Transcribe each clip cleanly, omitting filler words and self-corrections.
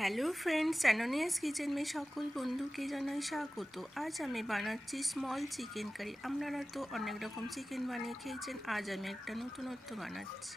Hello friends, अनोनियास kitchen में सकल बंधुके जानाई स्वागत। आज आमी बानाচ্ছি स्मल चिकेन कारि। आपनारा तो अनेक रकम चिकेन बानिয়ে খেয়েছেন, आज आमी একটা নতুনত্ব বানাচ্ছি।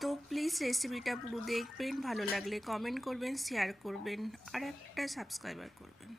তো প্লিজ রেসিপিটা পুরো দেখবেন, ভালো লাগলে কমেন্ট করবেন, শেয়ার করবেন আর একটা সাবস্ক্রাইবার করবেন।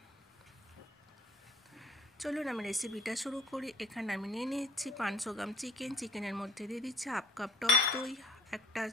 চলুন আমি রেসিপিটা শুরু করি। এখানে আমি নিয়ে নিচ্ছি 500 গ্রাম চিকেন। চিকেনের মধ্যে দিয়ে দিচ্ছি হাফ কাপ টক দই, একটা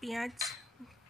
পেঁয়াজ,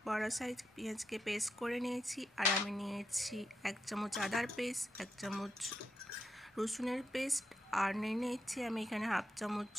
বড় সাইজ পেঁয়াজকে পেস্ট করে নিয়েছি, আর আমি নিয়েছি 1 চামচ আদার পেস্ট, 1 চামচ রসুনের পেস্ট, আর নিয়ে নিয়েছি আমি এখানে হাফ চামচ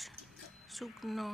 শুকনো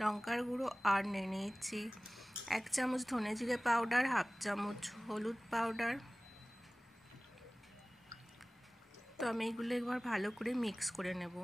লঙ্কার গুঁড়ো, আর নিয়ে নিয়েছি 1 চামচ ধনে জিরে পাউডার, হাফ চামচ হলুদ পাউডার। তো আমি এগুলো একবার ভালো করে মিক্স করে নেব।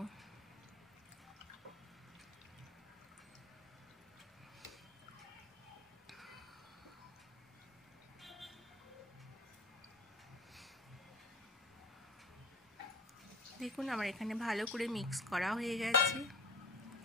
দেখুন আমার এখানে ভালো করে মিক্স করা হয়ে গেছে।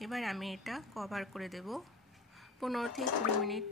এবার আমি এটা কভার করে দেব 15 থেকে 20 মিনিট,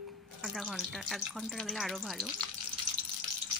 আধা ঘন্টা, 1 ঘন্টা লাগলে আরও ভালো।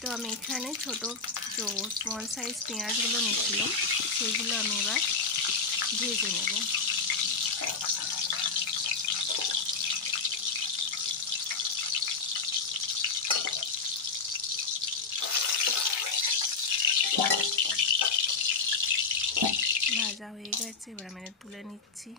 তো আমি এখানে ছোটো যে স্মল সাইজ পেঁয়াজগুলো নিয়েছিলাম সেইগুলো আমি এবার ভেজে নেব। ভাজা হয়ে গেছে, এবার আমি তুলে নিচ্ছি।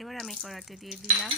এবার আমি কড়াতে দিয়ে দিলাম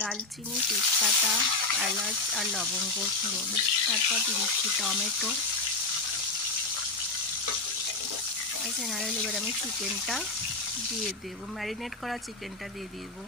দালচিনি, তেজপাতা, এলাচ আর লবঙ্গ ফোড়ন। তারপর দিয়ে দিচ্ছি টমেটো। নাড়ালে এবার আমি চিকেনটা দিয়ে দেবো, ম্যারিনেট করা চিকেনটা দিয়ে দেবো।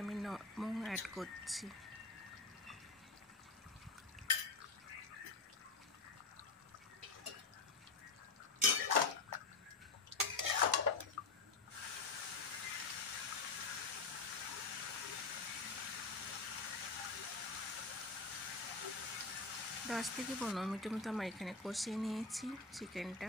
আমি লবণ অ্যাড করছি। দশ থেকে 15 মিনিটের মতো আমার এখানে কষিয়ে নিয়েছি চিকেনটা।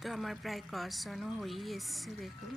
তো আমার প্রায় কষানো হয়েই এসছে, দেখুন।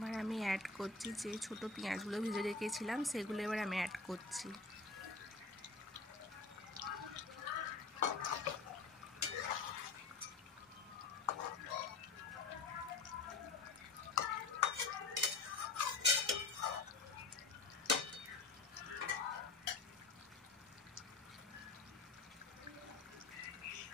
এবার আমি অ্যাড করছি যে ছোটো পেঁয়াজগুলো ভেজে রেখেছিলাম, সেগুলো এবার আমি অ্যাড করছি।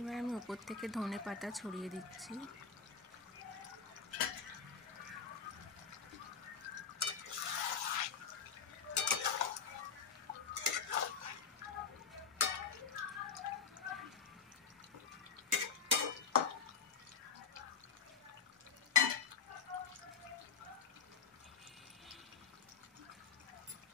এবার আমি উপর থেকে ধনে পাতা ছড়িয়ে দিচ্ছি।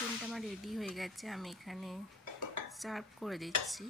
চিকেনটা আমার রেডি হয়ে গেছে, আমি এখানে সার্ভ করে দিচ্ছি।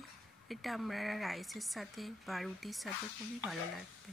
এটা আমরা রাইসের সাথে বা রুটির সাথে খুবই ভালো লাগবে।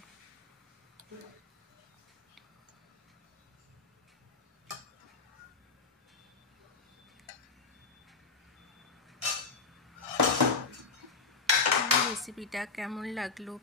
রেসিপিটা কেমন লাগলো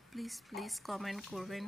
প্লিজ কমেন্ট করবেন।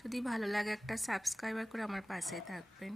যদি ভালো লাগে একটা সাবস্ক্রাইবার করে আমার পাশে থাকবেন।